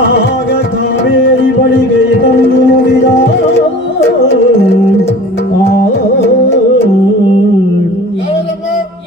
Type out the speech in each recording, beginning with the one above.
ಆಗ ಕಾವೇರಿ ಬಳಿಗೆ ತಂದು ನುಡಿದ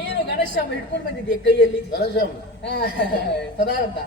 ಏನು ಗಣೇಶಮ್ಮ ಹಿಡ್ಕೊಂಡು ಬಂದಿದ್ಯಾ ಕೈಯಲ್ಲಿ? ಸದಾನಂದ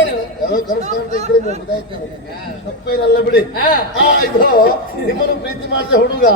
ಏನು ತಪ್ಪೇನಲ್ಲ ಬಿಡಿ. ಇದು ನಿಮ್ಮನ್ನು ಪ್ರೀತಿ ಮಾಡಿದ ಹುಡುಗ,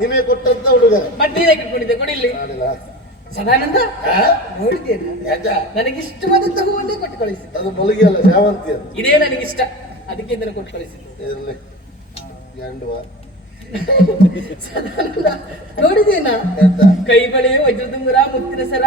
ನಿಮಗೆ ಕೊಟ್ಟಂತ ಹುಡುಗ. ಬಡ್ಡಿನೇ ಕಿಟ್ಕೊಂಡಿದ್ದೆ ಕೊಡಿಲ್ಲಿ. ಸದಾನಂದ ನೋಡಿದ್ದೇನೆ, ನನಗಿಷ್ಟವಾದಂತ ಹೂವನ್ನೇ ಕೊಟ್ಟು ಕಳಿಸಿದ್ದೆ. ಅದು ಮಲಗಿ ಅಲ್ಲ, ಶಾವಂತಿ. ಇದೇ ನನಗಿಷ್ಟ, ಅದಕ್ಕೆ ಇದನ್ನು ಕೊಟ್ಟು ಕಳಿಸಿದ್ದೆ. ನೋಡಿದೇನಾ? ಕೈ ಬಳೆ, ವಜ್ರದುಂಗುರ, ಮುತ್ತಿನ ಸರ,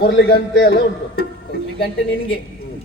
ಕೊರ್ಲಿ ಗಂಟೆ ಎಲ್ಲ ಉಂಟು. ಕೊರ್ಲಿ ಗಂಟೆ ನಿನಗೆ.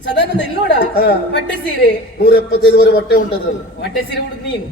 ಸದಾನಂದ ಇಲ್ಲೋಡ, ಬಟ್ಟೆ ಸೀರೆ 175 ಬಟ್ಟೆ ಉಂಟದ್ರಲ್ಲಿ. ಬಟ್ಟೆ ಸೀರೆ ಉಡುದು ನೀನು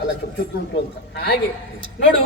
ಅಲ್ಲ, ಚುಚ್ಚು ಉಂಟು ಅಂತ. ಹಾಗೆ ನೋಡು,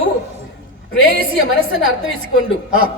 ಪ್ರೇಯಸಿಯ ಮನಸ್ಸನ್ನು ಅರ್ಥವಿಸಿಕೊಂಡು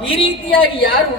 ಈ ರೀತಿಯಾಗಿ ಯಾರು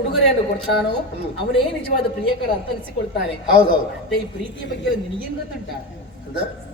ಉಡುಗೊರೆಯನ್ನು ಕೊಡ್ತಾನೋ ಅವನೇ ನಿಜವಾದ ಪ್ರಿಯಕರ ಅಂತ ಅನಿಸಿಕೊಳ್ತಾನೆ. ಹೌದೌದು. ಮತ್ತೆ ಈ ಪ್ರೀತಿಯ ಬಗ್ಗೆ ನಿನಗೇನು ಗೊತ್ತುಂಟ?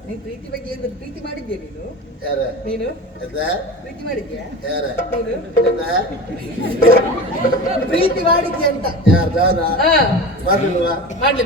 ನೀನ್ ಪ್ರೀತಿ ಬಗ್ಗೆ ಏನು ಪ್ರೀತಿ ಮಾಡಿದ್ಯಾ ನೀನು? ನೀನು ಪ್ರೀತಿ ಮಾಡಿದ್ಯಾ? ಪ್ರೀತಿ ಮಾಡಿದ್ಯಾ ಅಂತ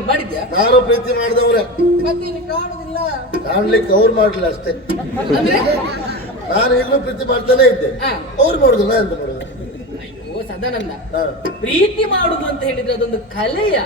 ಮಾಡಿದ್ಯಾ? ನಾನು ಪ್ರೀತಿ ಮಾಡಿದವ್ರೆ. ಮತ್ತೆ ಕಾಣುದಿಲ್ಲ, ಕಾಣ್ಲಿಕ್ಕೆ ಅವ್ರು ಮಾಡ್ಲಿಲ್ಲ ಅಷ್ಟೇ. ನಾನು ಈಗಲೂ ಪ್ರೀತಿ ಮಾಡ್ತಾನೆ ಇದ್ದೆ, ಅವ್ರು ಮಾಡುದಿಲ್ಲ. ಎಂತ ಮಾಡುದು? ಅಯ್ಯೋ ಸದಾನಂದ, ಪ್ರೀತಿ ಮಾಡುದು ಅಂತ ಹೇಳಿದ್ರೆ ಅದೊಂದು ಕಲೆಯ.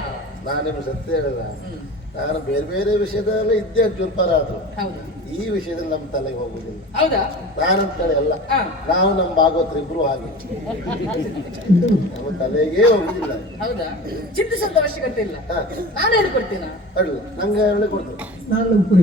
ನಾನಿಮ್ಗೆ ಸತ್ಯ ಹೇಳಿದ, ನಾನು ಬೇರೆ ಬೇರೆ ವಿಷಯದಲ್ಲ ಇದ್ದೆ ಚೂರ್ಪಾರ ಆದ್ರು, ಈ ವಿಷಯದಲ್ಲಿ ನಮ್ಮ ತಲೆಗೆ ಹೋಗುದಿಲ್ಲ. ಹೌದಾ? ನಾನಂತೇಳಿ ಅಲ್ಲ, ನಾವು ನಮ್ಮ ಭಾಗವತರು ಇಬ್ರು ಹಾಗೆ, ನಮ್ಮ ತಲೆಗೆ ಹೋಗುದಿಲ್ಲ. ಹೌದಾ? ಚಿಂತಿಸಂತ ಅವಶ್ಯಕತೆ ಇಲ್ಲ, ನಾನು ಹೇಳಿಕೊಡ್ತೀನ. ಅಡ್ಲ ನಂಗೆ ಹೇಳಿ ಕೊಡ್ತೇನೆ. ನಾನು ಪುರಿ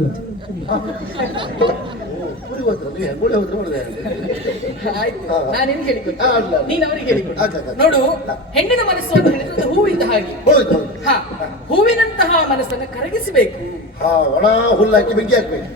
ಹೋದ್ರೆ ನೀವು ಹೆಂಗುಳಿ ಹೋದ್ರೆ ಮಾಡಿದೆ. ಆಯ್ತು, ನಾನು ನಿನ್ಗೆ ಹೇಳಿಕೊಡ್ತೀನಿ, ನೀನು ಅವರಿಗೆ ಹೇಳಿಕೊಡು. ನೋಡು, ಹೆಣ್ಣಿನ ಮನಸ್ಸು ಅಂತ ಹೇಳಿದ್ರೆ ಹೂವಿಂದ ಹಾಗೆ. ಹೂವಿನಂತಹ ಮನಸ್ಸನ್ನು ಕರಗಿಸಬೇಕು. ಒಣ ಹುಲ್ಲು ಹಾಕಿ ಬೆಂಕಿ ಹಾಕ್ಬೇಕು.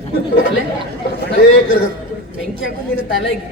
ಬೆಂಕಿ ಹಾಕುದು ನಿನ್ನ ತಲೆಗೆ,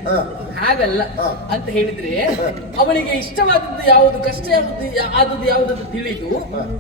ಹಾಗಲ್ಲ ಅಂತ ಹೇಳಿದ್ರೆ ಅವಳಿಗೆ ಇಷ್ಟವಾದದ್ದು ಯಾವುದು, ಕಷ್ಟ ಆದದ್ದು ಯಾವುದಂತ ತಿಳಿದು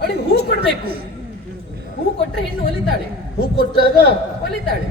ಅವಳಿಗೆ ಹೂ ಕೊಡ್ಬೇಕು. ಹೂ ಕೊಟ್ಟರೆ ಹೆಣ್ಣು ಒಲಿತಾಳೆ. ಹೂ ಕೊಟ್ಟಾಗ ಒಲಿತಾಳೆ.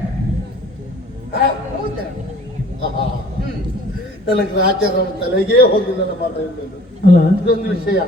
ನನಗೆ ಆಚಾರ ತಲೆಗೆ ಹೋಗಿ ನನ್ನ ಮಾತಾಡಬೇಕು. ಇದೊಂದು ವಿಷಯ,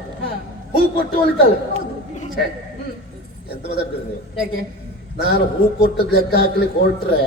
ಹೂ ಕೊಟ್ಟು ಒಲಿತಾಳೆ. ಎಂತ ಮಾತಾಡ್ತೀರಿ ನೀವು? ಯಾಕೆ? ನಾನು ಹೂ ಕೊಟ್ಟದ್ದು ಲೆಕ್ಕ ಹಾಕ್ಲಿಕ್ಕೆ ಹೊರಟ್ರೆ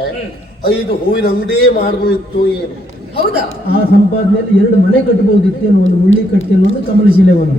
5 ಹೂವಿನ ಅಂಗಡಿ ಮಾಡ್ಬೋದಿತ್ತು. ಏನು ಹೌದಾ? ಆ ಸಂಪಾದನೆಯಲ್ಲಿ 2 ಮನೆ ಕಟ್ಟಬಹುದಿತ್ತೇನೋ, ಒಂದು ಮುಳ್ಳಿ ಕಟ್ಟಿ, ಒಂದು ಕಮಲಶಿಲೆ, ಒಂದು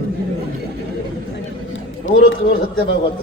100 ಸತ್ಯ ಭಾಗವತ.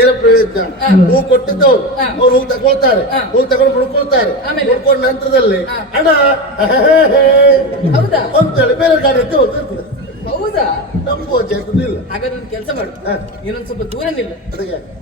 ಏನು ಪ್ರಯೋಜನ? ಹೂ ಕೊಟ್ಟಿದ್ದವ್ರು ಅವ್ರು ಹೂ ತಗೊಳ್ತಾರೆ, ಹೂ ತಗೊಂಡು ಮುಡ್ಕೊಳ್ತಾರೆ. ಮುಡ್ಕೊಂಡ ನಂತರದಲ್ಲಿ ಹಣ ಅಂತೇಳಿ ಬೇರೆ ಗಾಡಿ ಎತ್ತಿ ಹೋಗ್ತಿರ್ತದೆ. ಹೌದಾ? ನಮಗೂ ಇಲ್ಲ. ಹಾಗಾದ್ರೆ ಒಂದು ಕೆಲಸ ಮಾಡು, ಇನ್ನೊಂದು ಸ್ವಲ್ಪ ದೂರ ನಿಲ್ಲ.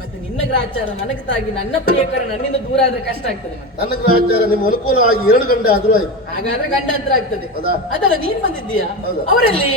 ಮತ್ತೆ ನಿನ್ನ ಗ್ರಾಚಾರ ನನಗೆ ತಾಗಿ, ನನ್ನ ಪ್ರಿಯಕರ ನನ್ನಿಂದ ದೂರ ಆದ್ರೆ ಕಷ್ಟ ಆಗ್ತದೆ. ನನ್ನ ಗ್ರಾಚಾರ ನಿಮ್ಮ ಅನುಕೂಲವಾಗಿ 2 ಗಂಟೆ ಆದ್ರೂ ಆಯ್ತು. ಹಾಗಾದ್ರೆ ಗಂಡಾಂತರ ಆಗ್ತದೆ. ಅದಲ್ಲ, ನೀನ್ ಬಂದಿದ್ದೀಯಾ? ಅವರಲ್ಲಿ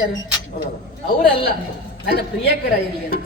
ಯಾರು? ಅವರಲ್ಲ, ನನ್ನ ಪ್ರಿಯಕರ ಇಲ್ಲಿ ಅಂತ.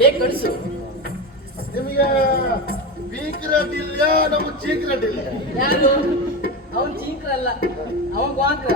ಬೇಗ ಕಳಿಸು. ನಿಮಗೆ ಬೀಕ್ರಡ್ ಇಲ್ಲ, ನಮ್ಗೆ ಚೀಕ್ರಡ್ ಇಲ್ಲ. ಯಾರು? ಅವನ್ ಚೀಕ್ರ ಅಲ್ಲ, ಅವನ್ ಗ್ವಾಕ್ರ.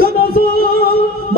ಕನಸು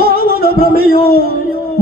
ಭಾವನ ಭ್ರಮೆಯೋ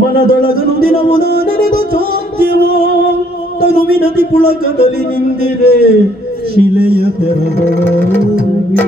ಮನದೊಳಗನು ದಿನವು ನೆನೆದು ಚೋದ್ಯವೋ ತನುವಿನತಿ ಪುಳಕದಲ್ಲಿ ನಿಂದಿರೆ ಶಿಲೆಯ ತೆರದೊಳಗೆ.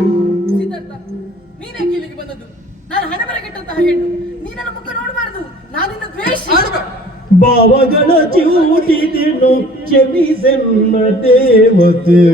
ನೀನೇ ಕೀಲಿಗೆ ಬಂದದ್ದು, ನಾನು ಹಣೆ ಬರಗೆಟ್ಟಂತಹ ಹೆಣ್ಣು. ನೀನನ್ನ ಮುಖ ನೋಡಬಾರದು, ನಾನಿನ್ನ ದ್ವೇಷ. ಭಾವಗಳ ಚಿವುಟಿದೆನು ಕ್ಷಮಿಸೆನ್ನ ದೇವತೆ,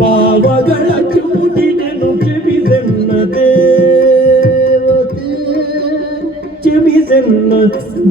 ಭಾವಗಳ ಚಿವುಟಿದೆನು ಕ್ಷಮಿಸೆನ್ನ ದೇವತೆ, ಕ್ಷಮಿಸೆನ್ನ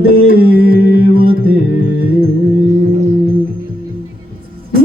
ದೇವತೆ.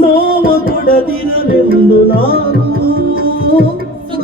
ನೋವ ಕೊಡದಿರಲೆಂದು ನಾನು,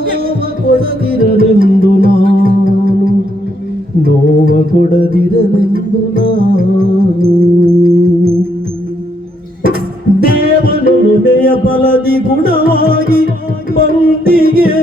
ನೋವ ಕೊಡದಿರಲೆಂದು ನಾನು, ನೋವ ಕೊಡದಿರಲೆಂದು ನಾನು. ದೇವನು ನುಡಿಯ ಫಲದಿ ಗುಣವಾಗಿ ಬಂದಿಗೆ,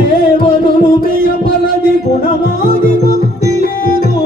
ದೇವನು ನುಡಿಯ ಫಲದಿ ಗುಣವಾಗಿ ಬಂದಿಯೇನು,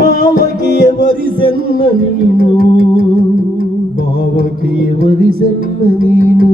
ಭಾವಕಿಯ ವರಿಸೆನ್ನ ನೀನು, ಭಾವಕಿಯ ವರಿಸೆನ್ನ ನೀನು.